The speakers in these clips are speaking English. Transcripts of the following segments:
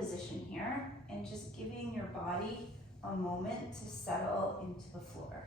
position here and just giving your body a moment to settle into the floor.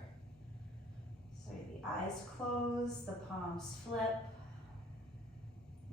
So the eyes close, the palms flip,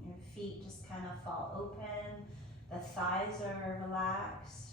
your feet just kind of fall open, the thighs are relaxed.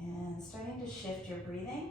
And starting to shift your breathing.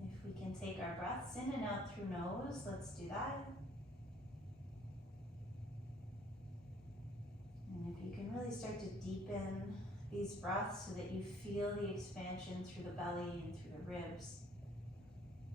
If we can take our breaths in and out through nose, let's do that. And if you can really start to deepen these breaths so that you feel the expansion through the belly and through the ribs.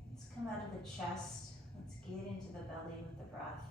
Let's come out of the chest. Let's get into the belly with the breath.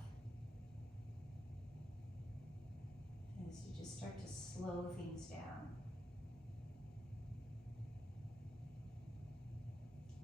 As you just start to slow things down.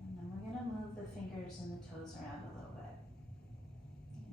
And then we're going to move the fingers and the toes around a little bit.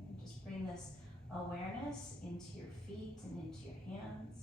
And just bring this awareness into your feet and into your hands.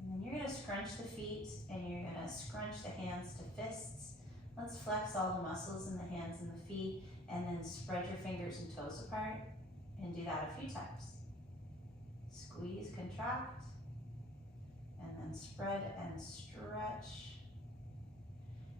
And then you're going to scrunch the feet and you're going to scrunch the hands to fists. Let's flex all the muscles in the hands and the feet and then spread your fingers and toes apart and do that a few times. Squeeze, contract, and then spread and stretch.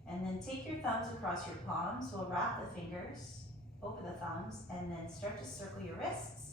And then take your thumbs across your palms. We'll wrap the fingers over the thumbs and then start to circle your wrists.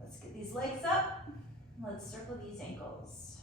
Let's get these legs up. Let's circle these ankles.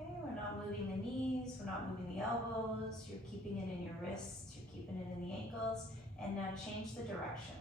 Okay, we're not moving the knees, we're not moving the elbows, you're keeping it in your wrists, you're keeping it in the ankles, and now change the direction.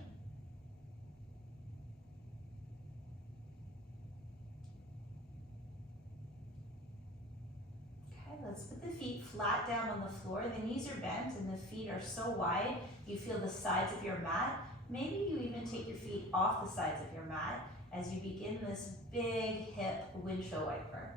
Let's put the feet flat down on the floor. The knees are bent and the feet are so wide you feel the sides of your mat. Maybe you even take your feet off the sides of your mat as you begin this big hip windshield wiper.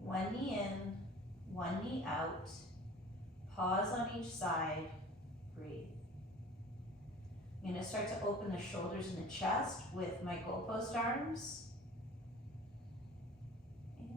One knee in, one knee out. Pause on each side. Breathe. I'm going to start to open the shoulders and the chest with my goalpost arms.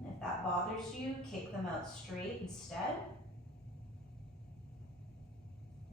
If that bothers you, kick them out straight instead.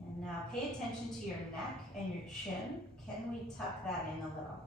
And now pay attention to your neck and your chin. Can we tuck that in a little?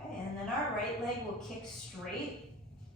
Okay, and then our right leg will kick straight.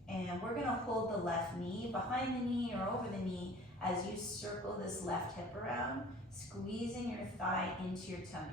And we're gonna hold the left knee behind the knee or over the knee as you circle this left hip around, squeezing your thigh into your tummy.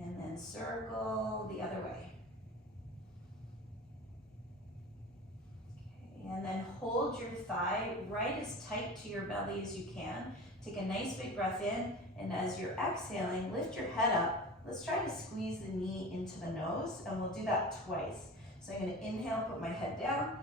And then circle the other way. Okay, and then hold your thigh right as tight to your belly as you can. Take a nice big breath in, and as you're exhaling, lift your head up. Let's try to squeeze the knee into the nose, and we'll do that twice. So I'm gonna inhale, put my head down,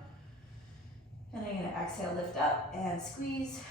and I'm gonna exhale, lift up, and squeeze.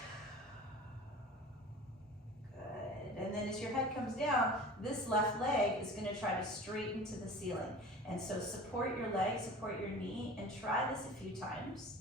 And then as your head comes down, this left leg is going to try to straighten to the ceiling. And so support your leg, support your knee, and try this a few times.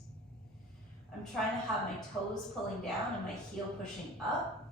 I'm trying to have my toes pulling down and my heel pushing up.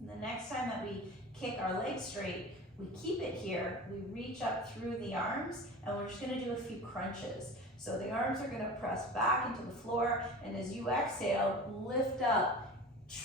And the next time that we kick our leg straight, we keep it here, we reach up through the arms, and we're just going to do a few crunches. So the arms are going to press back into the floor, and as you exhale, lift up.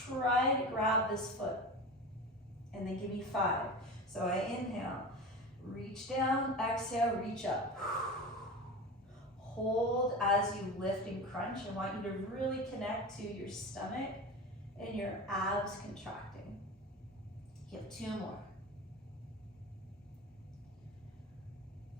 Try to grab this foot and then give me 5. So I inhale, reach down, exhale, reach up. Hold as you lift and crunch. I want you to really connect to your stomach and your abs contracting. You have 2 more.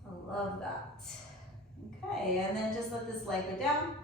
I love that. Okay, and then just let this leg go down.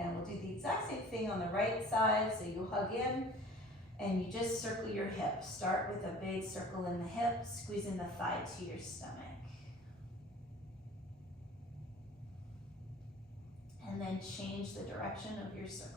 And we'll do the exact same thing on the right side. So you hug in and you just circle your hips. Start with a big circle in the hip, squeezing the thigh to your stomach. And then change the direction of your circles.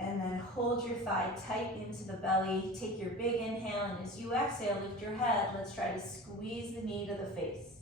And then hold your thigh tight into the belly. Take your big inhale, and as you exhale, lift your head. Let's try to squeeze the knee to the face.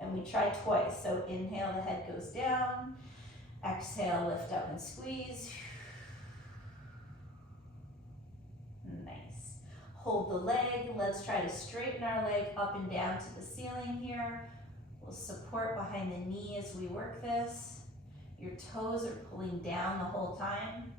And we try twice. So inhale, the head goes down. Exhale, lift up and squeeze. Nice. Hold the leg. Let's try to straighten our leg up and down to the ceiling here. We'll support behind the knee as we work this. Your toes are pulling down the whole time.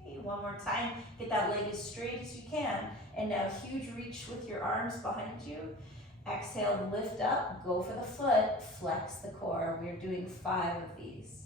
Okay, one more time. Get that leg as straight as you can. And now huge reach with your arms behind you. Exhale, lift up, go for the foot, flex the core. We're doing 5 of these.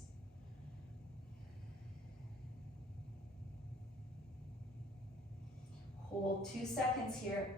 Hold 2 seconds here.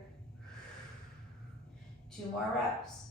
2 more reps.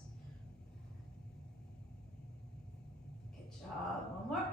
Good job, 1 more.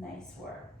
Nice work.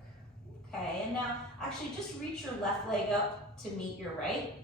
Okay, and now actually just reach your left leg up to meet your right.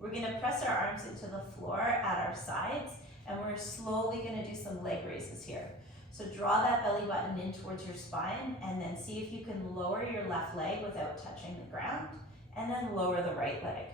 We're gonna press our arms into the floor at our sides, and we're slowly gonna do some leg raises here. So draw that belly button in towards your spine, and then see if you can lower your left leg without touching the ground, and then lower the right leg.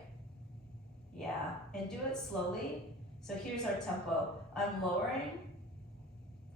Yeah, and do it slowly. So here's our tempo. I'm lowering,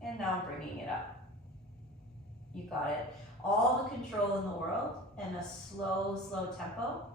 and now I'm bringing it up. You got it. All the control in the world, and a slow, slow tempo.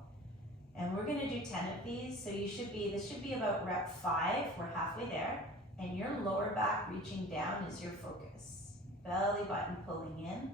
And we're gonna do 10 of these, so this should be about rep 5, we're halfway there, and your lower back reaching down is your focus. Belly button pulling in.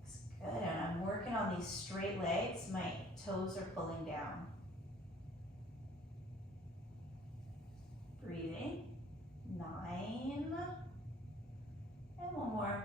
Looks good, and I'm working on these straight legs, my toes are pulling down. Breathing, 9, and 1 more.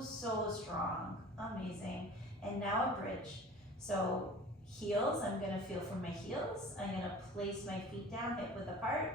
So strong, amazing. And now a bridge. So heels, I'm gonna feel from my heels. I'm gonna place my feet down, hip width apart.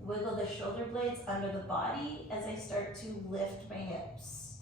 Wiggle the shoulder blades under the body as I start to lift my hips.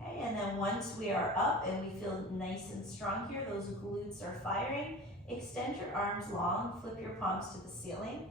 Okay, and then once we are up and we feel nice and strong here, those glutes are firing, extend your arms long, flip your palms to the ceiling.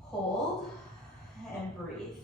Hold and breathe.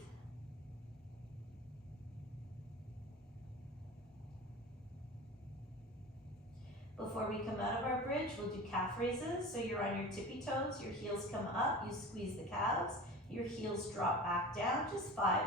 Before we come out of our bridge, we'll do calf raises. So you're on your tippy toes, your heels come up, you squeeze the calves, your heels drop back down, just 5.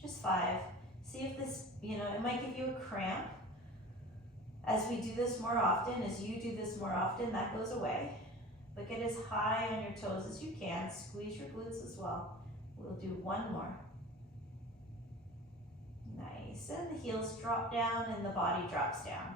Just 5. See if this, it might give you a cramp. As we do this more often, as you do this more often, that goes away. But get as high on your toes as you can. Squeeze your glutes as well. We'll do 1 more. Nice, and the heels drop down and the body drops down.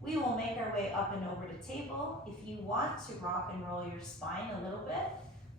We will make our way up and over to table. If you want to rock and roll your spine a little bit,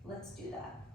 let's do that.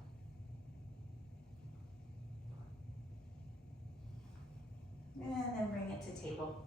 And then bring it to table.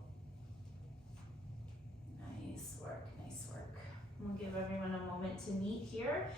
Nice work, nice work. We'll give everyone a moment to meet here.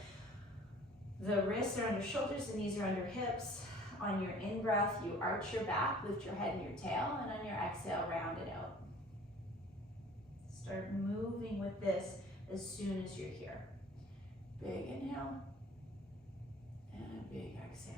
The wrists are under shoulders, the knees are under hips. On your in-breath, you arch your back, lift your head and your tail, and on your exhale, round it out. Start moving with this as soon as you're here. Big inhale and a big exhale.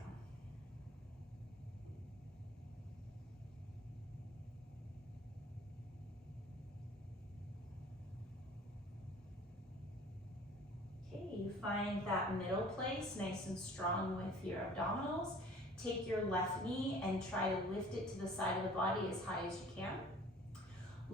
Okay, you find that middle place nice and strong with your abdominals. Take your left knee and try to lift it to the side of the body as high as you can.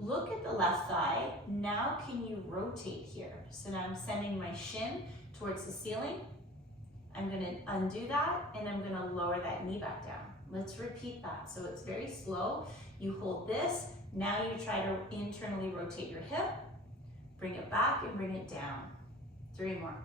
Look at the left thigh. Now can you rotate here? So now I'm sending my shin towards the ceiling. I'm gonna undo that and I'm gonna lower that knee back down. Let's repeat that. So it's very slow. You hold this. Now you try to internally rotate your hip. Bring it back and bring it down. 3 more.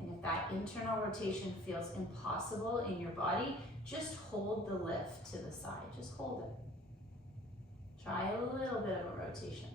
And if that internal rotation feels impossible in your body, just hold the lift to the side. Just hold it. Try a little bit of a rotation.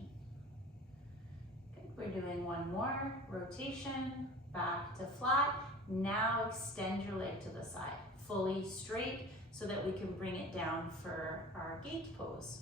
Good, we're doing 1 more. Rotation, back to flat. Now extend your leg to the side, fully straight so that we can bring it down for our gate pose.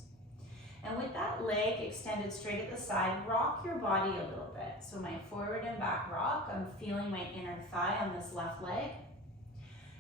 And with that leg extended straight at the side, rock your body a little bit. So my forward and back rock, I'm feeling my inner thigh on this left leg.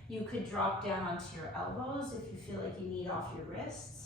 You could drop down onto your elbows if you feel like you need off your wrists.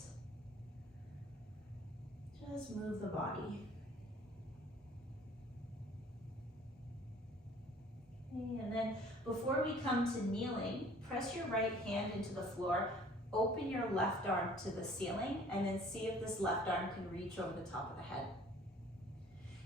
Just move the body. Okay, and then before we come to kneeling, press your right hand into the floor, open your left arm to the ceiling, and then see if this left arm can reach over the top of the head.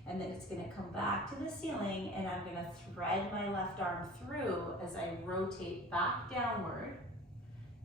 And then it's gonna come back to the ceiling, and I'm gonna thread my left arm through as I rotate back downward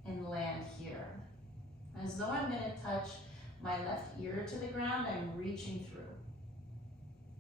and land here. As though I'm gonna touch my left ear to the ground, I'm reaching through.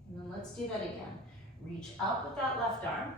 And then let's do that again. Reach up with that left arm,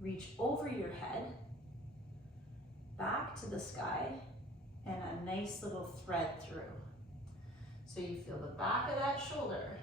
reach over your head, back to the sky, and a nice little thread through. So you feel the back of that shoulder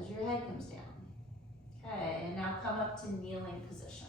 as your head comes down. Okay, and now come up to kneeling position.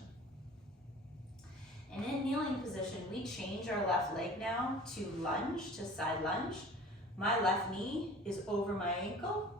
And in kneeling position, we change our left leg now to lunge, to side lunge. My left knee is over my ankle,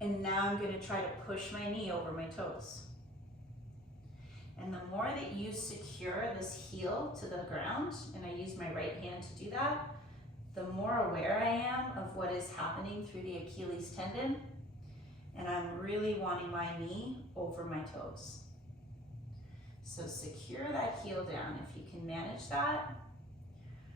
and now I'm gonna try to push my knee over my toes. And the more that you secure this heel to the ground, and I use my right hand to do that, the more aware I am of what is happening through the Achilles tendon, and I'm really wanting my knee over my toes. So secure that heel down if you can manage that.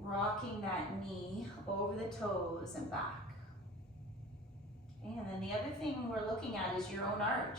Rocking that knee over the toes and back. And then the other thing we're looking at is your own arch.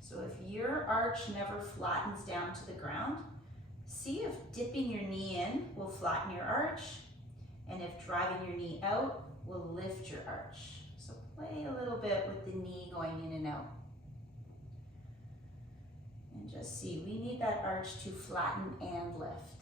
So if your arch never flattens down to the ground, see if dipping your knee in will flatten your arch, and if driving your knee out will lift your arch. So play a little bit with the knee going in and out. And just see, we need that arch to flatten and lift.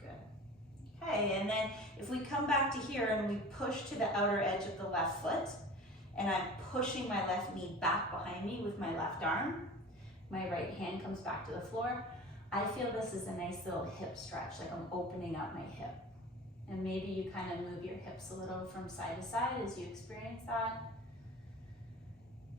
Good. Okay, and then if we come back to here and we push to the outer edge of the left foot, and I'm pushing my left knee back behind me with my left arm, my right hand comes back to the floor, I feel this is a nice little hip stretch, like I'm opening up my hip. And maybe you kind of move your hips a little from side to side as you experience that.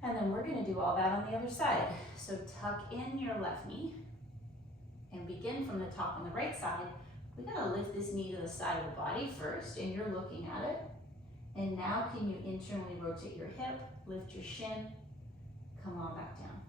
And then we're gonna do all that on the other side. So tuck in your left knee and begin from the top on the right side. We gotta lift this knee to the side of the body first, and you're looking at it. And now can you internally rotate your hip, lift your shin, come on back down.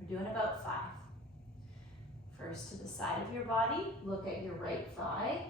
We're doing about 5. First to the side of your body, look at your right thigh,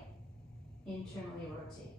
internally rotate.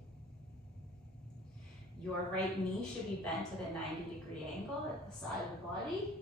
Your right knee should be bent at a 90-degree angle at the side of the body.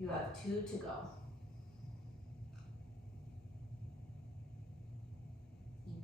You have 2 to go.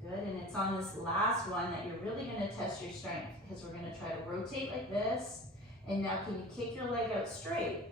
Good, and it's on this last one that you're really gonna test your strength, because we're gonna try to rotate like this, and now can you kick your leg out straight,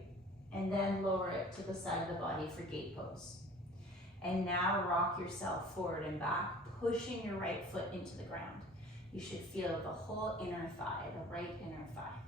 and then lower it to the side of the body for gate pose. And now rock yourself forward and back, pushing your right foot into the ground. You should feel the whole inner thigh, the right inner thigh.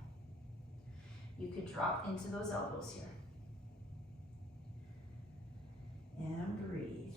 You could drop into those elbows here. And breathe.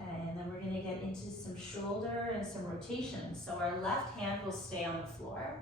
Okay, and then we're gonna get into some shoulder and some rotations. So our left hand will stay on the floor,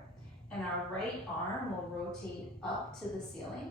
and our right arm will rotate up to the ceiling.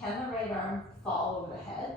Can the right arm fall over the head?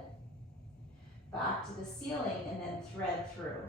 Back to the ceiling, and then thread through.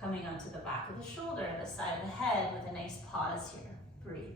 Coming onto the back of the shoulder, the side of the head, with a nice pause here. Breathe.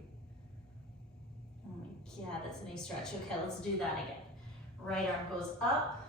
Yeah, that's a nice stretch. Okay, let's do that again. Right arm goes up.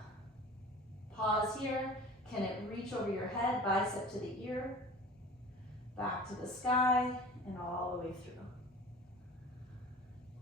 Pause here. Can it reach over your head, bicep to the ear, back to the sky, and all the way through.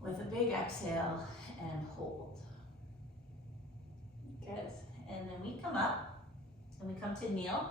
With a big exhale and hold. Good. And then we come up and we come to kneel,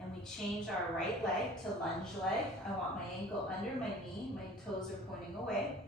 and we change our right leg to lunge leg. I want my ankle under my knee, my toes are pointing away.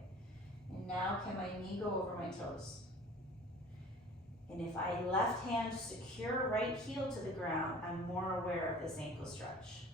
And now can my knee go over my toes? And if I left hand secure right heel to the ground, I'm more aware of this ankle stretch.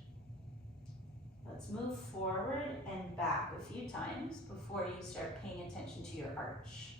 Let's move forward and back a few times before you start paying attention to your arch.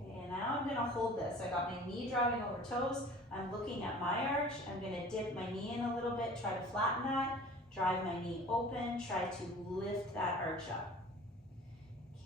Okay, and now I'm gonna hold this. I got my knee driving over toes. I'm looking at my arch. I'm gonna dip my knee in a little bit, try to flatten that. Drive my knee open, try to lift that arch up.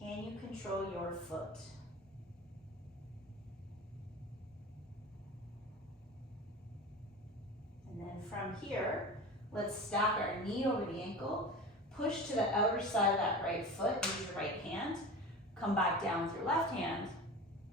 Can you control your foot? then from here, let's stack our knee over the ankle, push to the outer side of that right foot, use your right hand, come back down with your left hand.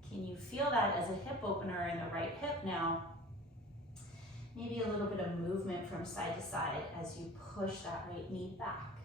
Can you feel that as a hip opener in the right hip now? Maybe a little bit of movement from side to side as you push that right knee back.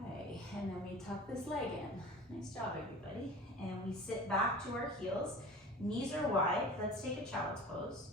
Okay, and then we tuck this leg in. Nice job, everybody. And we sit back to our heels. Knees are wide. Let's take a child's pose.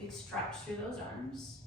Big stretch through those arms.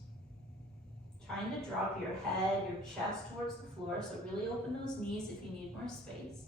Trying to drop your head, your chest towards the floor, so really open those knees if you need more space.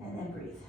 And then breathe.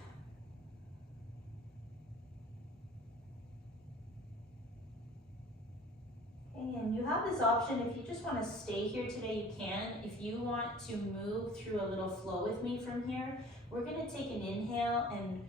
Okay, and you have this option. If you just want to stay here today, you can. If you want to move through a little flow with me from here, we're going to take an inhale and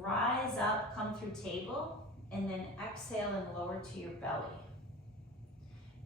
rise up, come through table, and then exhale and lower to your belly.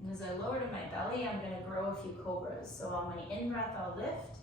And as I lower to my belly, I'm going to grow a few cobras. So on my in-breath, I'll lift,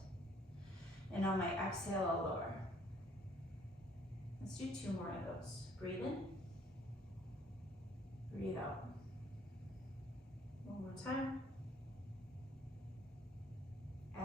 and on my exhale, I'll lower. Let's do 2 more of those. Breathe in, breathe out. One more time.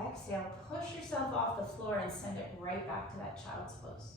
Exhale, push yourself off the floor and send it right back to that child's pose.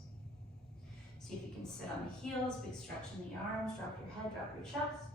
See if you can sit on the heels, big stretch in the arms, drop your head, drop your chest.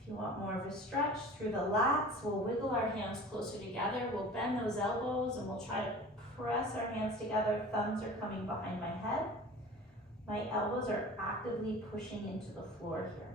If you want more of a stretch through the lats, we'll wiggle our hands closer together. We'll bend those elbows and we'll try to press our hands together. Thumbs are coming behind my head. My elbows are actively pushing into the floor here.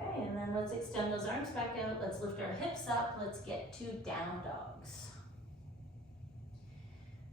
Okay, and then let's extend those arms back out. Let's lift our hips up. Let's get to down dogs.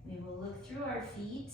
We will look through our feet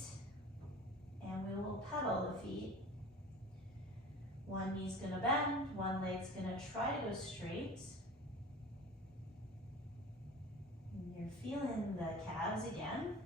and we will pedal the feet. One knee's gonna bend, one leg's gonna try to go straight. And you're feeling the calves again.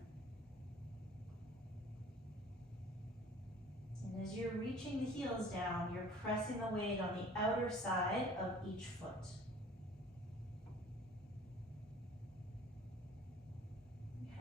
And as you're reaching the heels down, you're pressing the weight on the outer side of each foot.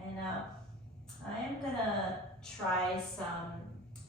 Okay, now I am gonna try some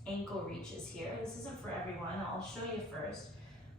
ankle reaches here. This isn't for everyone, I'll show you first.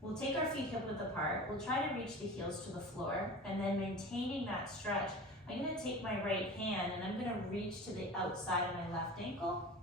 We'll take our feet hip width apart, we'll try to reach the heels to the floor, and then maintaining that stretch, I'm gonna take my right hand and I'm gonna reach to the outside of my left ankle,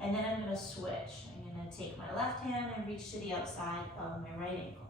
and then I'm gonna switch. I'm gonna take my left hand and reach to the outside of my right ankle.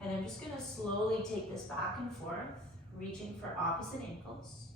And I'm just gonna slowly take this back and forth, reaching for opposite ankles.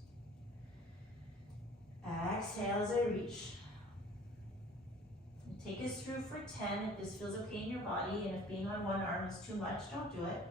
Exhale as I reach. Take us through for 10 if this feels okay in your body, and if being on one arm is too much, don't do it.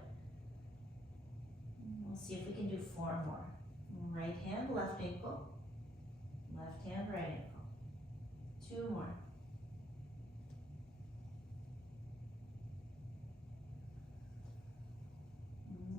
We'll see if we can do 4 more. Right hand, left ankle. Left hand, right ankle. 2 more.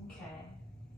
Okay.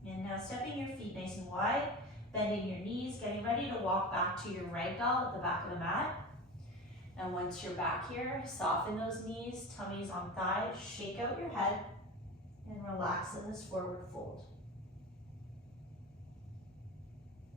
And now stepping your feet nice and wide, bending your knees, getting ready to walk back to your ragdoll at the back of the mat. And once you're back here, soften those knees, tummies on thighs, shake out your head, and relax in this forward fold.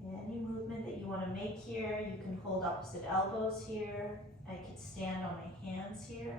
Any movement that you want to make here, you can hold opposite elbows here. I could stand on my hands here.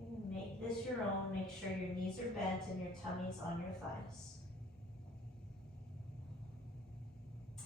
Okay, make this your own. Make sure your knees are bent and your tummy's on your thighs.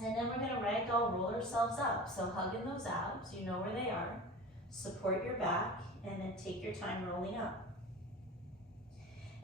And then we're gonna ragdoll roll ourselves up. So hug in those abs, you know where they are. Support your back and then take your time rolling up.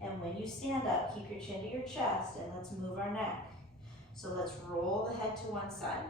And when you stand up, keep your chin to your chest and let's move our neck. So let's roll the head to one side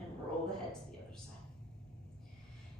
and roll the head to the other side.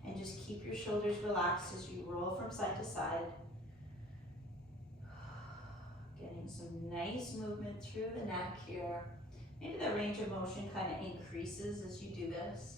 And just keep your shoulders relaxed as you roll from side to side. Getting some nice movement through the neck here. Maybe the range of motion kind of increases as you do this.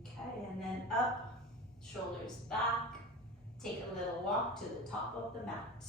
Okay, and then up, shoulders back. Take a little walk to the top of the mat.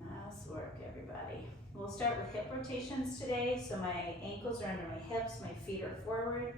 Nice work, everybody. We'll start with hip rotations today. So my ankles are under my hips, my feet are forward.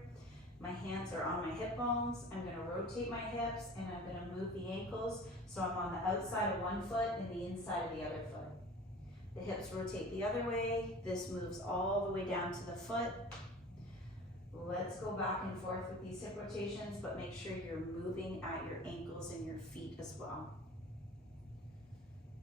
My hands are on my hip bones. I'm gonna rotate my hips and I'm gonna move the ankles so I'm on the outside of one foot and the inside of the other foot. The hips rotate the other way. This moves all the way down to the foot. Let's go back and forth with these hip rotations, but make sure you're moving at your ankles and your feet as well.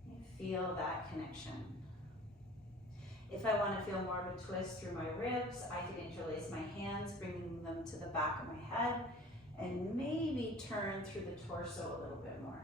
You feel that connection. If I want to feel more of a twist through my ribs, I can interlace my hands, bringing them to the back of my head, and maybe turn through the torso a little bit more.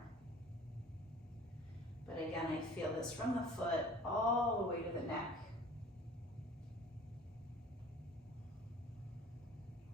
But again, I feel this from the foot all the way to the neck.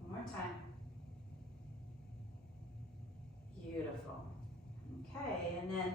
One more time. Beautiful. Okay, and then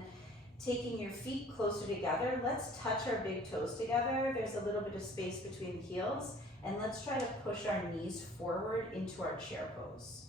taking your feet closer together, let's touch our big toes together. There's a little bit of space between the heels, and let's try to push our knees forward into our chair pose.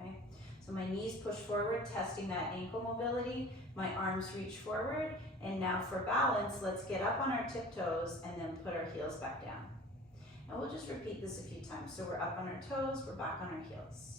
Okay, so my knees push forward, testing that ankle mobility. My arms reach forward, and now for balance, let's get up on our tiptoes and then put our heels back down. And we'll just repeat this a few times. So we're up on our toes, we're back on our heels.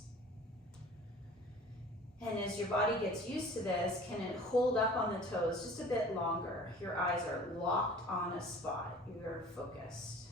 And as your body gets used to this, can it hold up on the toes just a bit longer? Your eyes are locked on a spot. You're focused.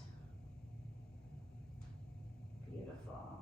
Beautiful.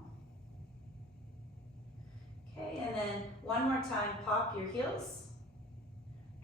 Okay, and then one more time, pop your heels.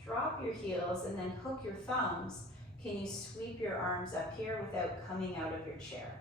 Drop your heels and then hook your thumbs. Can you sweep your arms up here without coming out of your chair?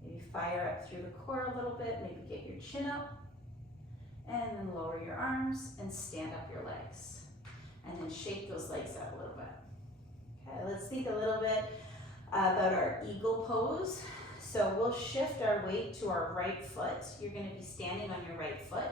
Maybe fire up through the core a little bit, maybe get your chin up. And then lower your arms and stand up your legs. And then shake those legs out a little bit. Okay, let's think a little bit about our eagle pose. So we'll shift our weight to our right foot. You're gonna be standing on your right foot.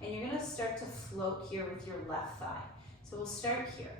And you're gonna start to float here with your left thigh. So we'll start here.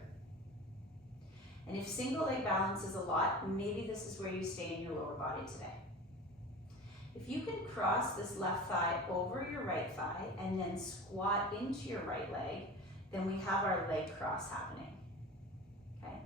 And if single leg balance is a lot, maybe this is where you stay in your lower body today. If you can cross this left thigh over your right thigh and then squat into your right leg, then we have our leg cross happening, okay?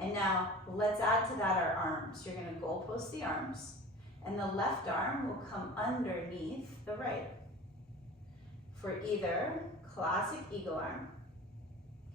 And now let's add to that our arms. You're gonna goalpost the arms, and the left arm will come underneath the right for either classic eagle arm,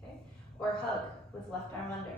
okay, or hug with left arm under.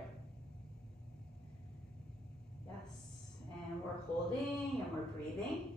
Yes, and we're holding and we're breathing.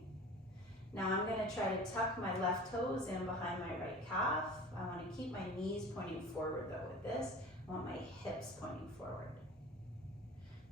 Now I'm gonna try to tuck my left toes in behind my right calf. I wanna keep my knees pointing forward though with this. I want my hips pointing forward.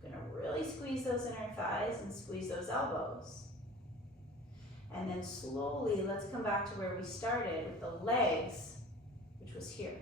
I'm gonna really squeeze those inner thighs and squeeze those elbows. And then slowly, let's come back to where we started with the legs, which was here.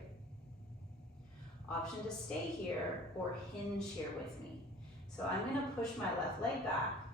Option to stay here or hinge here with me. So I'm gonna push my left leg back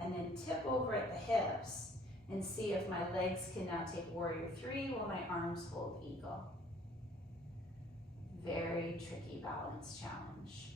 and then tip over at the hips and see if my legs can now take warrior three while my arms hold eagle. Very tricky balance challenge.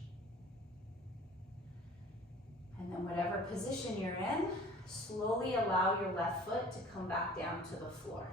And then whatever position you're in, slowly allow your left foot to come back down to the floor.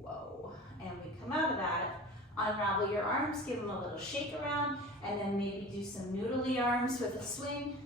Whoa, and we come out of that, unravel your arms, give them a little shake around, and then maybe do some noodly arms with a swing.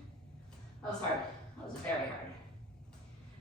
That was hard, that was very hard.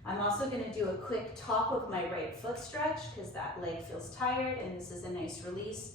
I'm also gonna do a quick top of my right foot stretch because that leg feels tired and this is a nice release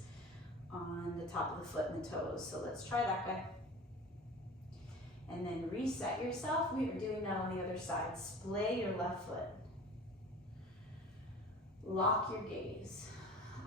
on the top of the foot and the toes. So let's try that guy. And then reset yourself. We are doing that on the other side. Splay your left foot. Lock your gaze.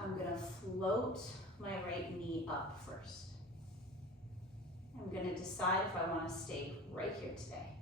I'm gonna float my right knee up first. I'm gonna decide if I wanna stay right here today.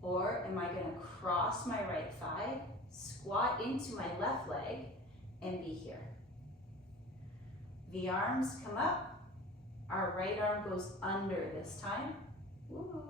Or am I gonna cross my right thigh, squat into my left leg, and be here? The arms come up, our right arm goes under this time. Woo.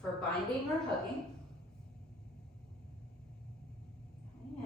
For binding or hugging.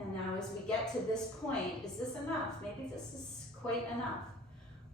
And now as we get to this point, is this enough? Maybe this is quite enough.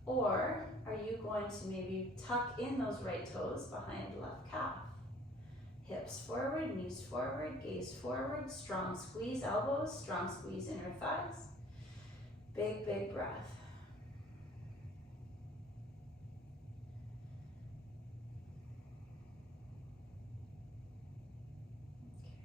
Or are you going to maybe tuck in those right toes behind the left calf? Hips forward, knees forward, gaze forward, strong squeeze elbows, strong squeeze inner thighs. Big, big breath.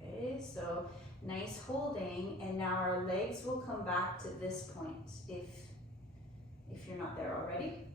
Okay, Okay, so nice holding, and now our legs will come back to this point if you're not there already.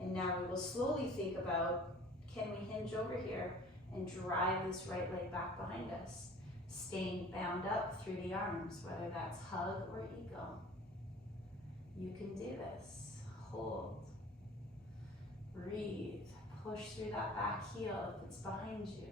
And now we will slowly think about, can we hinge over here and drive this right leg back behind us, staying bound up through the arms, whether that's hug or eagle. You can do this. Hold, breathe, push through that back heel if it's behind you.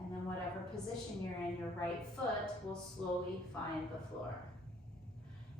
And then whatever position you're in, your right foot will slowly find the floor.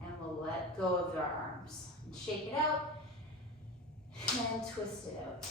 And we'll let go of our arms. And shake it out and twist it out.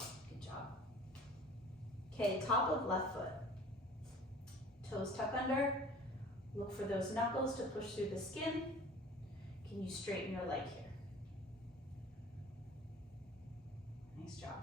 Good job. Okay, top of left foot. Toes tuck under. Look for those knuckles to push through the skin. Can you straighten your leg here? Nice job.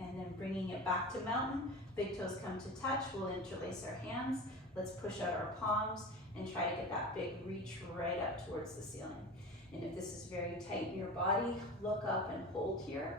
And then bringing it back to mountain. Big toes come to touch. We'll interlace our hands. Let's push out our palms and try to get that big reach right up towards the ceiling. And if this is very tight in your body, look up and hold here.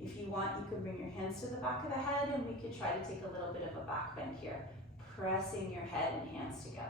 If you want, you can bring your hands to the back of the head, and we could try to take a little bit of a back bend here, pressing your head and hands together.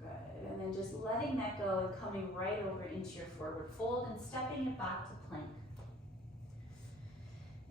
Good, and then just letting that go and coming right over into your forward fold and stepping it back to plank.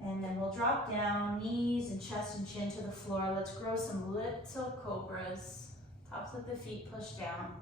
And then we'll drop down, knees and chest and chin to the floor. Let's grow some little cobras. Tops of the feet push down.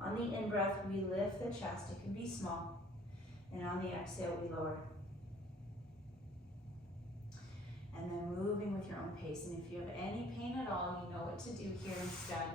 On the in-breath, we lift the chest. It can be small. And on the exhale, we lower. And then moving with your own pace. And if you have any pain at all, you know what to do here instead.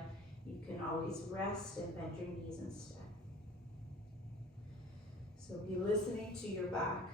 You can always rest and bend your knees instead. So be listening to your back.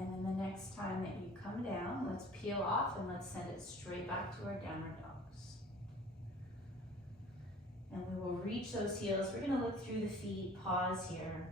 And then the next time that you come down, let's peel off and let's send it straight back to our downward dogs. And we will reach those heels. We're going to look through the feet, pause here.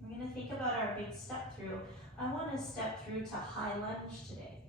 We're going to think about our big step through. I want to step through to high lunge today.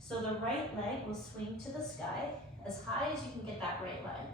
So the right leg will swing to the sky as high as you can get that right leg.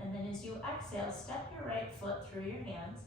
And then as you exhale, step your right foot through your hands,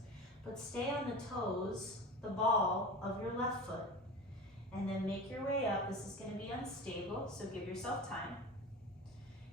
but stay on the toes, the ball of your left foot, and then make your way up. This is going to be unstable, so give yourself time.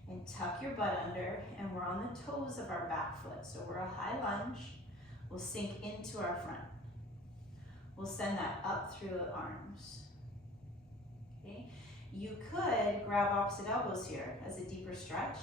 And tuck your butt under, and we're on the toes of our back foot. So we're a high lunge. We'll sink into our front. We'll send that up through the arms. Okay? You could grab opposite elbows here as a deeper stretch,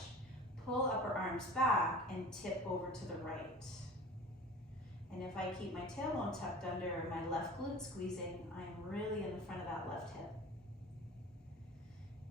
pull upper arms back, and tip over to the right. And if I keep my tailbone tucked under, my left glute squeezing, I'm really in the front of that left hip.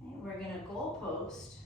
Okay, we're gonna goal post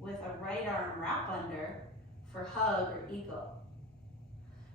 with a right arm wrap under for hug or eagle.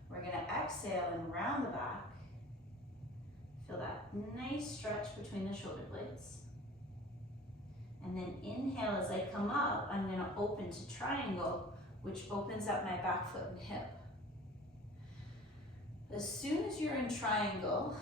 We're gonna exhale and round the back. Feel that nice stretch between the shoulder blades. And then inhale as I come up, I'm gonna open to triangle, which opens up my back foot and hip. As soon as you're in triangle,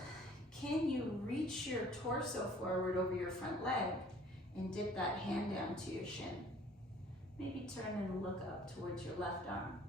can you reach your torso forward over your front leg and dip that hand down to your shin? Maybe turn and look up towards your left arm.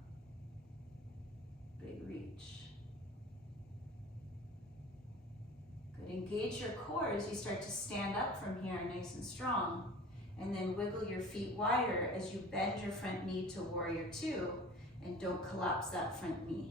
Big reach. Good, engage your core as you start to stand up from here nice and strong. And then wiggle your feet wider as you bend your front knee to warrior two, and don't collapse that front knee.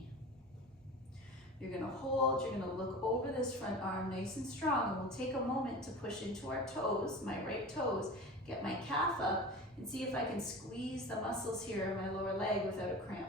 You're gonna hold, you're gonna look over this front arm nice and strong, and we'll take a moment to push into our toes, my right toes, get my calf up, and see if I can squeeze the muscles here in my lower leg without a cramp.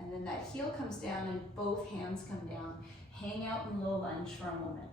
And then that heel comes down and both hands come down. Hang out in low lunge for a moment.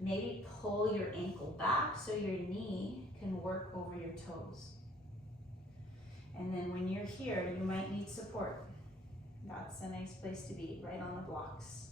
Maybe pull your ankle back so your knee can work over your toes. And then when you're here, you might need support. That's a nice place to be, right on the blocks.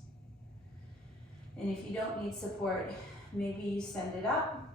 And if you don't need support, maybe you send it up,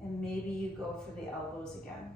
and maybe you go for the elbows again.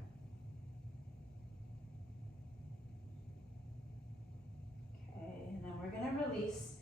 Okay, and then we're gonna release.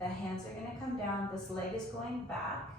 The hands are gonna come down, this leg is going back,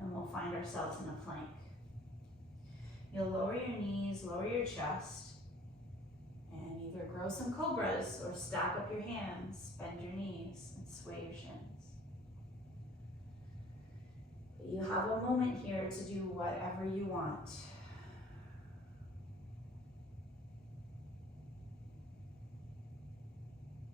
and we'll find ourselves in a plank. You'll lower your knees, lower your chest, and either grow some cobras or stack up your hands, bend your knees, and sway your shins. But you have a moment here to do whatever you want.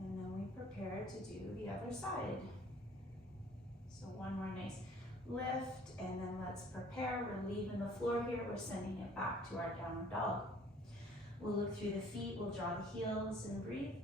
And then we prepare to do the other side. So one more nice lift, and then let's prepare. We're leaving the floor here. We're sending it back to our downward dog. We'll look through the feet. We'll draw the heels and breathe.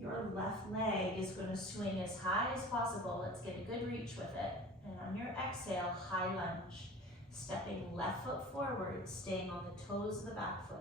Your left leg is going to swing as high as possible. Let's get a good reach with it. And on your exhale, high lunge. Stepping left foot forward, staying on the toes of the back foot.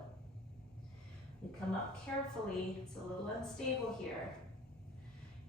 We come up carefully. It's a little unstable here.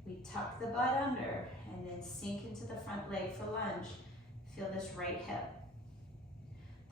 We tuck the butt under and then sink into the front leg for lunge. Feel this right hip.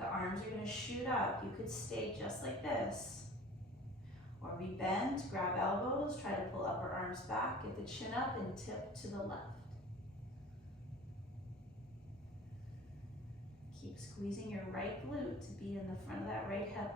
The arms are going to shoot up. You could stay just like this. Or we bend, grab elbows, try to pull upper arms back, get the chin up and tip to the left. Keep squeezing your right glute to be in the front of that right hip.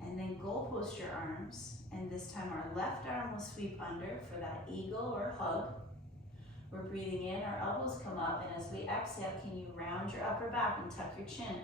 And then goal post your arms, and this time our left arm will sweep under for that eagle or hug. We're breathing in, our elbows come up, and as we exhale, can you round your upper back and tuck your chin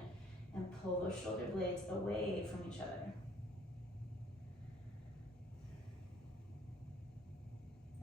and pull those shoulder blades away from each other.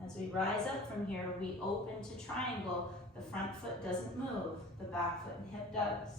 As we rise up from here, we open to triangle. The front foot doesn't move, the back foot and hip does.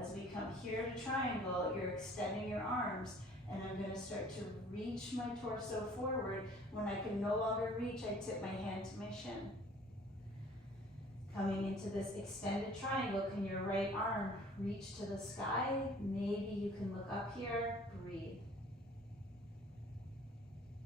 As we come here to triangle, you're extending your arms, and I'm going to start to reach my torso forward. When I can no longer reach, I tip my hand to my shin. Coming into this extended triangle, can your right arm reach to the sky? Maybe you can look up here, breathe.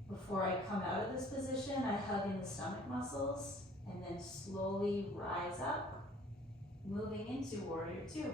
Before I come out of this position, I hug in the stomach muscles, and then slowly rise up, moving into warrior two.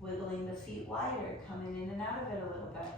Wiggling the feet wider, coming in and out of it a little bit.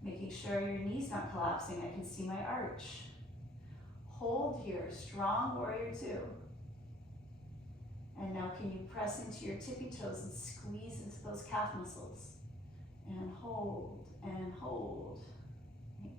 Making sure your knee's not collapsing. I can see my arch. Hold here, strong warrior two. And now can you press into your tippy toes and squeeze into those calf muscles? And hold, and hold. Nice.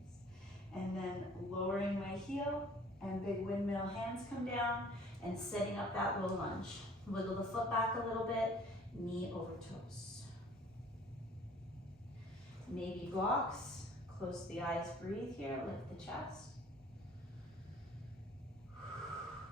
And then lowering my heel, and big windmill hands come down, and setting up that low lunge. Wiggle the foot back a little bit. Knee over toes. Maybe blocks. Close the eyes, breathe here, lift the chest.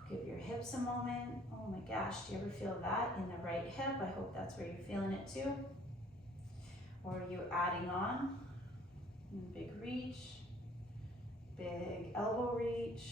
Give your hips a moment. Oh my gosh, do you ever feel that in the right hip? I hope that's where you're feeling it too. Or are you adding on? Big reach, big elbow reach.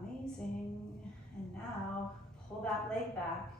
Amazing. And now pull that leg back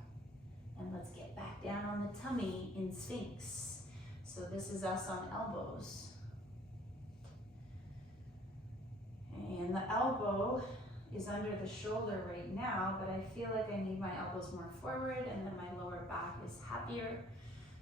and let's get back down on the tummy in Sphinx. So this is us on elbows. And the elbow is under the shoulder right now, but I feel like I need my elbows more forward and then my lower back is happier.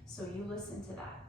So you listen to that.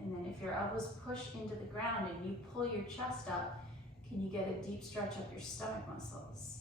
And then if your elbows push into the ground and you pull your chest up, can you get a deep stretch up your stomach muscles?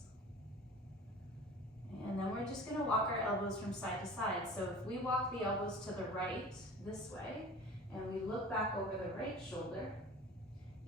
And then we're just gonna walk our elbows from side to side. So if we walk the elbows to the right this way, and we look back over the right shoulder,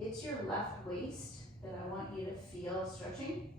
it's your left waist that I want you to feel stretching.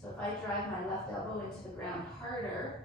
So if I drive my left elbow into the ground harder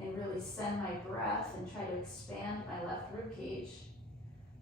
and really send my breath and try to expand my left rib cage,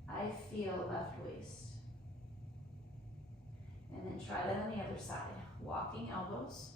I feel left waist. And then try that on the other side. Walking elbows.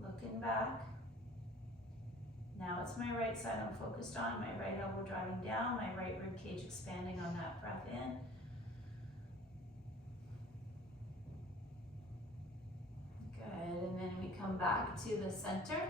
Looking back. Now it's my right side I'm focused on, my right elbow driving down, my right rib cage expanding on that breath in. Good, and then we come back to the center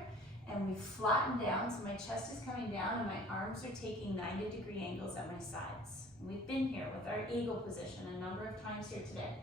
and we flatten down, so my chest is coming down and my arms are taking 90-degree angles at my sides. And we've been here with our eagle position a number of times here today.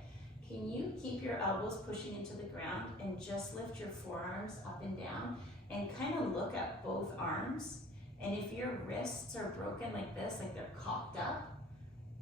Can you keep your elbows pushing into the ground and just lift your forearms up and down and kind of look at both arms? And if your wrists are broken like this, like they're cocked up,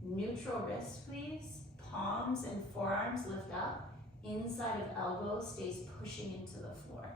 neutral wrist please, palms and forearms lift up, inside of elbow stays pushing into the floor.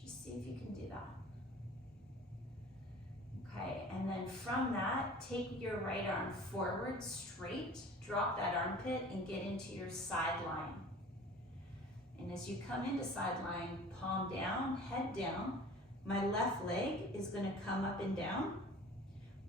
Just see if you can do that. Okay, and then from that, take your right arm forward straight, drop that armpit and get into your side line. And as you come into side line, palm down, head down, my left leg is gonna come up and down,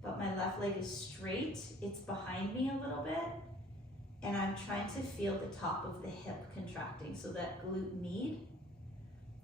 but my left leg is straight, it's behind me a little bit, and I'm trying to feel the top of the hip contracting, so that glute med.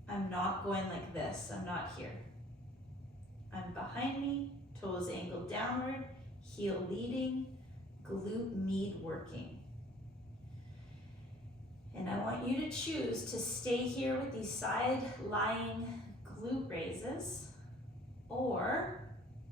I'm not going like this, I'm not here. I'm behind me, toes angled downward, heel leading, glute med working. And I want you to choose to stay here with these side lying glute raises, or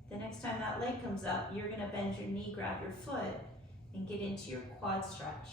the next time that leg comes up, you're gonna bend your knee, grab your foot, and get into your quad stretch.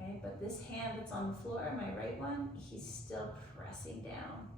Okay, but this hand that's on the floor, my right one, he's still pressing down.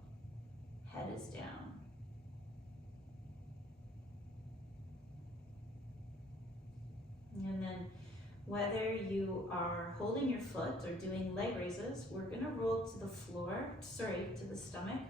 Head is down. And then whether you are holding your foot or doing leg raises, we're gonna roll to the floor, to the stomach.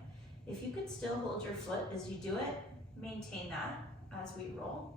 If you can still hold your foot as you do it, maintain that as we roll.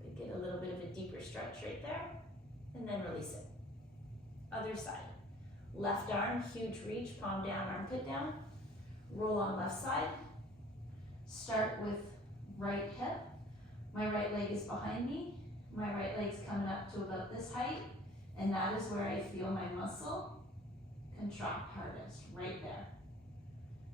Could get a little bit of a deeper stretch right there, and then release it. Other side. Left arm, huge reach, palm down, armpit down. Roll on left side. Start with right hip. My right leg is behind me. My right leg's coming up to about this height, and that is where I feel my muscle contract hardest, right there.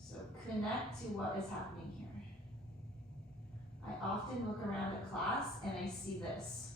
So connect to what is happening here. I often look around a class and I see this.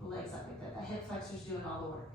The legs up like that. The hip flexor's doing all the work.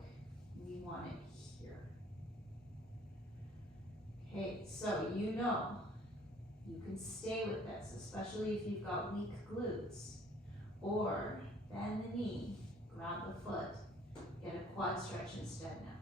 We want it here. Okay, so you know you can stay with this, especially if you've got weak glutes. Or bend the knee, grab the foot, get a quad stretch instead now.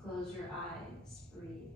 Close your eyes, breathe.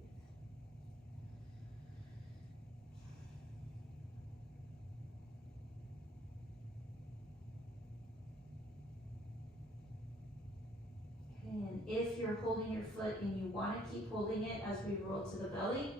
And if you're holding your foot and you want to keep holding it as we roll to the belly,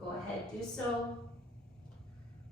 go ahead, do so.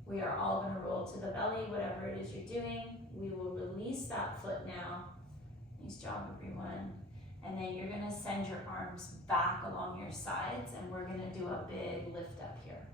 We are all going to roll to the belly, whatever it is you're doing. We will release that foot now. Nice job, everyone. And then you're going to send your arms back along your sides, and we're going to do a big lift up here.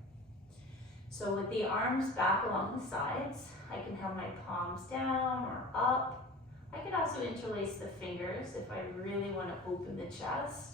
So with the arms back along the sides, I can have my palms down or up. I could also interlace the fingers if I really want to open the chest.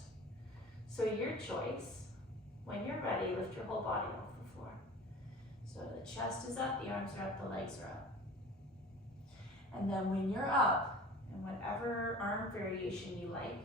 So your choice. When you're ready, lift your whole body off the floor. So the chest is up, the arms are up, the legs are up. And then when you're up, and whatever arm variation you like,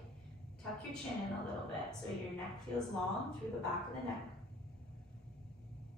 tuck your chin in a little bit so your neck feels long through the back of the neck.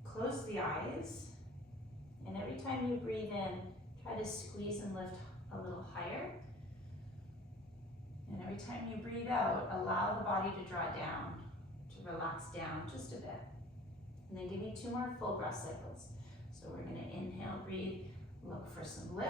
Close the eyes, and every time you breathe in, try to squeeze and lift a little higher. And every time you breathe out, allow the body to draw down, to relax down just a bit. And then give me 2 more full breath cycles. So we're gonna inhale, breathe, look for some lift.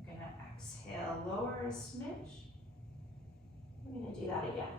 We're gonna exhale, lower a smidge. We're gonna do that again.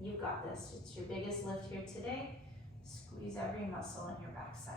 You've got this. It's your biggest lift here today. Squeeze every muscle in your backside.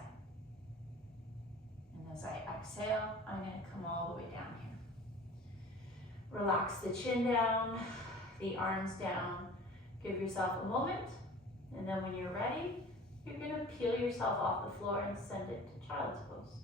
And as I exhale, I'm gonna come all the way down here. Relax the chin down, the arms down. Give yourself a moment, and then when you're ready, you're gonna peel yourself off the floor and send it to child's pose.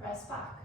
Press back.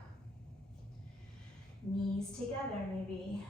Knees together, maybe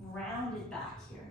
rounded back here.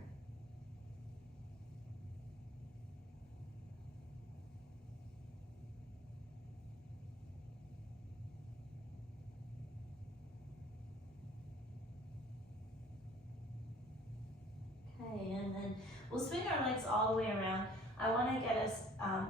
Okay, and then we'll swing our legs all the way around. I want to get us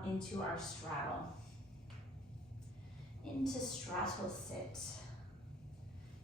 into our straddle. Into straddle sit.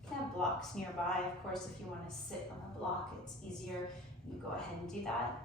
You can have blocks nearby. Of course, if you want to sit on a block, it's easier. You go ahead and do that.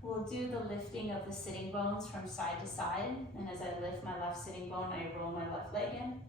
We'll do the lifting of the sitting bones from side to side. And as I lift my left sitting bone, I roll my left leg in.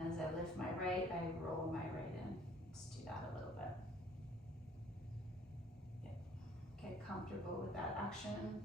As I lift my right, I roll my right in. Let's do that a little bit. Yep. Get comfortable with that action.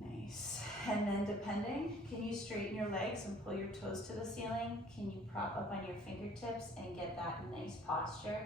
Nice. And then depending, can you straighten your legs and pull your toes to the ceiling? Can you prop up on your fingertips and get that nice posture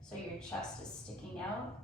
so your chest is sticking out?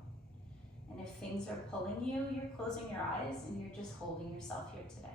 And if things are pulling you, you're closing your eyes and you're just holding yourself here today.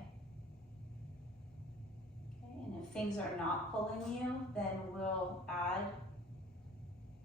Okay, and if things are not pulling you, then we'll add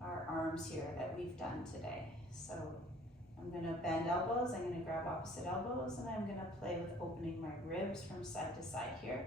our arms here that we've done today. So I'm going to bend elbows, I'm going to grab opposite elbows, and I'm going to play with opening my ribs from side to side here.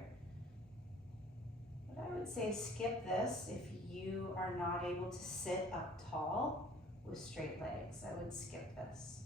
But I would say skip this if you are not able to sit up tall with straight legs. I would skip this.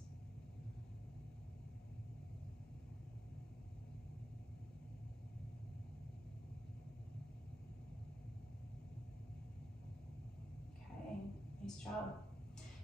Okay, nice job.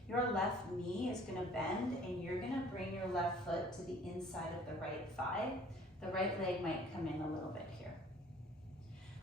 Your left knee is going to bend and you're going to bring your left foot to the inside of the right thigh. The right leg might come in a little bit here.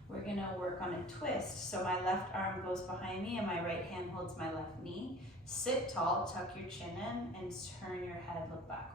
We're going to work on a twist. So my left arm goes behind me and my right hand holds my left knee. Sit tall, tuck your chin in, and turn your head, look backwards.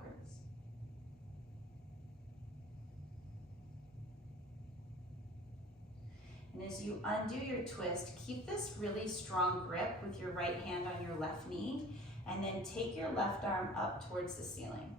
And as you undo your twist, keep this really strong grip with your right hand on your left knee, and then take your left arm up towards the ceiling.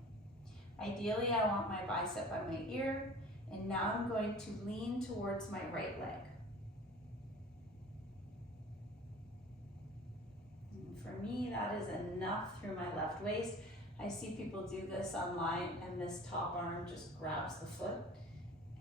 Ideally, I want my bicep by my ear, and now I'm going to lean towards my right leg. And for me, that is enough through my left waist. I see people do this online, and this top arm just grabs the foot,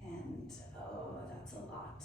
and oh, that's a lot.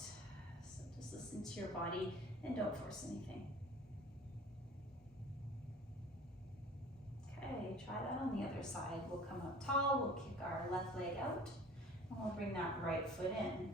Just listen to your body and don't force anything. Okay, try that on the other side. We'll come up tall, we'll kick our left leg out, and we'll bring that right foot in.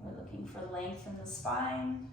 We're looking for length in the spine,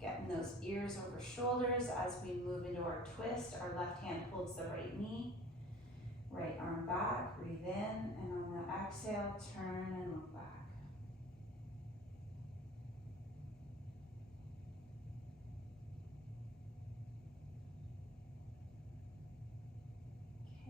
getting those ears over shoulders as we move into our twist. Our left hand holds the right knee, right arm back, breathe in, and on the exhale, turn and look back.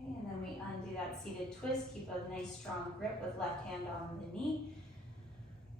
And then we undo that seated twist, keep a nice strong grip with left hand on the knee.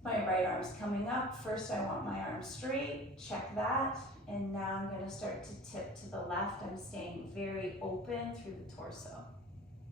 My right arm's coming up. First I want my arm straight, check that. And now I'm gonna start to tip to the left. I'm staying very open through the torso.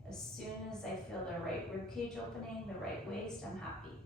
As soon as I feel the right rib cage opening, the right waist, I'm happy.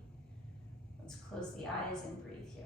Let's close the eyes and breathe here.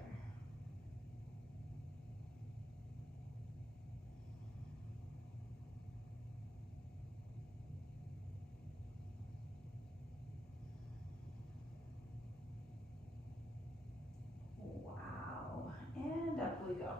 And up we go.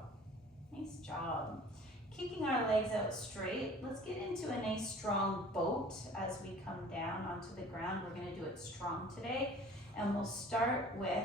Nice job. Kicking our legs out straight. Let's get into a nice strong boat as we come down onto the ground. We're going to do it strong today. And we'll start with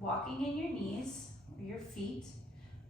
walking in your knees, or your feet,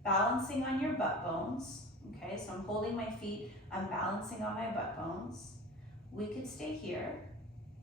balancing on your butt bones. Okay, so I'm holding my feet, I'm balancing on my butt bones. We could stay here.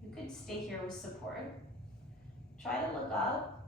You could stay here with support. Try to look up.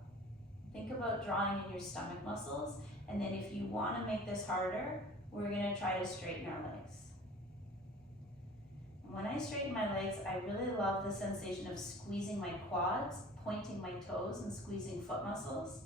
Think about drawing in your stomach muscles, and then if you want to make this harder, we're going to try to straighten our legs. And when I straighten my legs, I really love the sensation of squeezing my quads, pointing my toes, and squeezing foot muscles,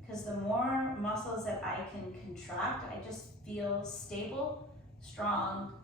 because the more muscles that I can contract, I just feel stable, strong.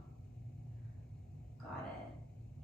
Got it.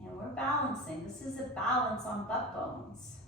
And we're balancing. This is a balance on butt bones.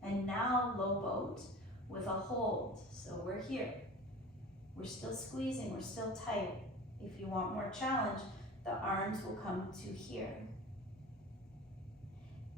And now low boat with a hold. So we're here. We're still squeezing, we're still tight. If you want more challenge, the arms will come to here.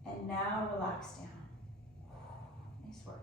And now relax down. Nice work.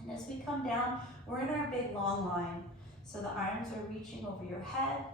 And as we come down, we're in our big long line. So the arms are reaching over your head.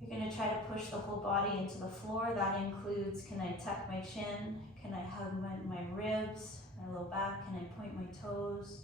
You're going to try to push the whole body into the floor. That includes, can I tuck my chin? Can I hug my ribs? My low back, can I point my toes?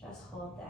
Just hold there.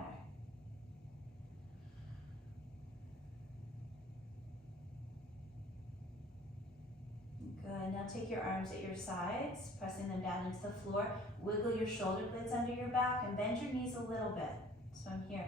Good, now take your arms at your sides, pressing them down into the floor. Wiggle your shoulder blades under your back and bend your knees a little bit. So I'm here.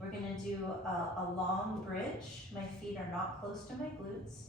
We're gonna do a long bridge. My feet are not close to my glutes.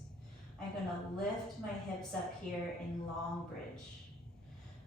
I'm gonna lift my hips up here in long bridge.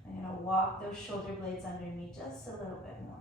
I'm gonna walk those shoulder blades under me just a little bit more.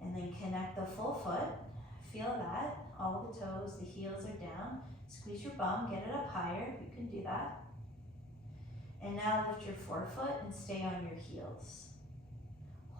And then connect the full foot. Feel that, all the toes, the heels are down. Squeeze your bum, get it up higher, you can do that. And now lift your forefoot and stay on your heels.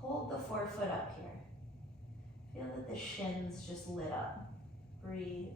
Hold the forefoot up here. Feel that the shins just lit up. Breathe.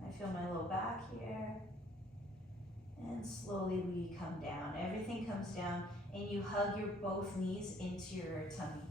I feel my low back here. And slowly we come down. Everything comes down and you hug your both knees into your tummy.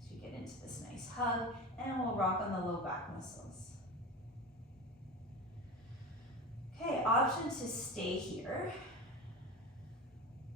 So you get into this nice hug and we'll rock on the low back muscles. Okay, option to stay here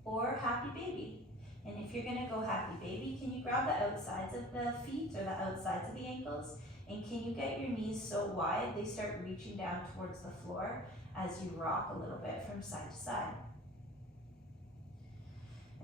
or happy baby. And if you're gonna go happy baby, can you grab the outsides of the feet or the outsides of the ankles? And can you get your knees so wide they start reaching down towards the floor as you rock a little bit from side to side?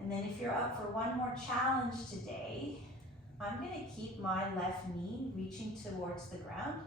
And then if you're up for one more challenge today, I'm gonna keep my left knee reaching towards the ground,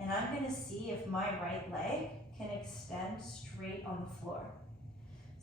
and I'm gonna see if my right leg can extend straight on the floor.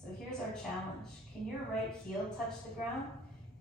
So here's our challenge. Can your right heel touch the ground?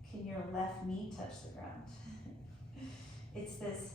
Can your left knee touch the ground? It's this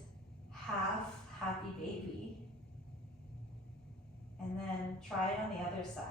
half happy baby. And then try it on the other side.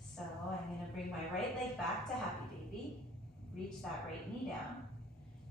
So I'm gonna bring my right leg back to happy baby, reach that right knee down,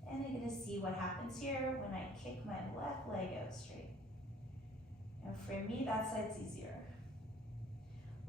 and I'm gonna see what happens here when I kick my left leg out straight. And for me, that side's easier.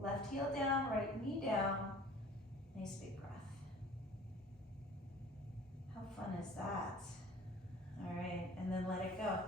Left heel down, right knee down. Nice big breath. How fun is that? All right, and then let it go.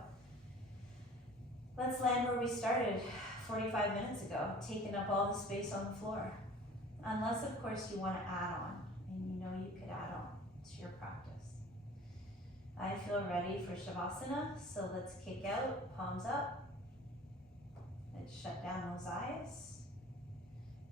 Let's land where we started 45 minutes ago, taking up all the space on the floor. Unless, of course, you want to add on, and you know you could add on to your practice. I feel ready for Shavasana, so let's kick out, palms up. Let's shut down those eyes.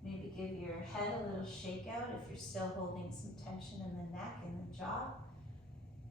Maybe give your head a little shake out if you're still holding some tension in the neck and the jaw.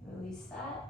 Release that.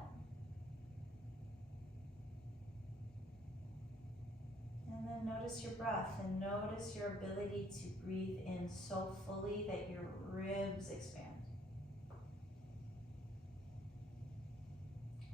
And then notice your breath and notice your ability to breathe in so fully that your ribs expand.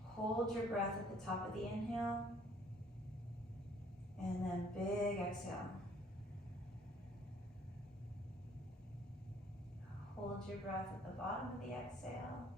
Hold your breath at the top of the inhale and then big exhale. Hold your breath at the bottom of the exhale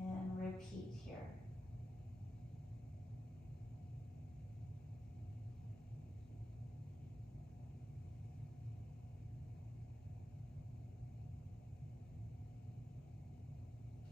and repeat here.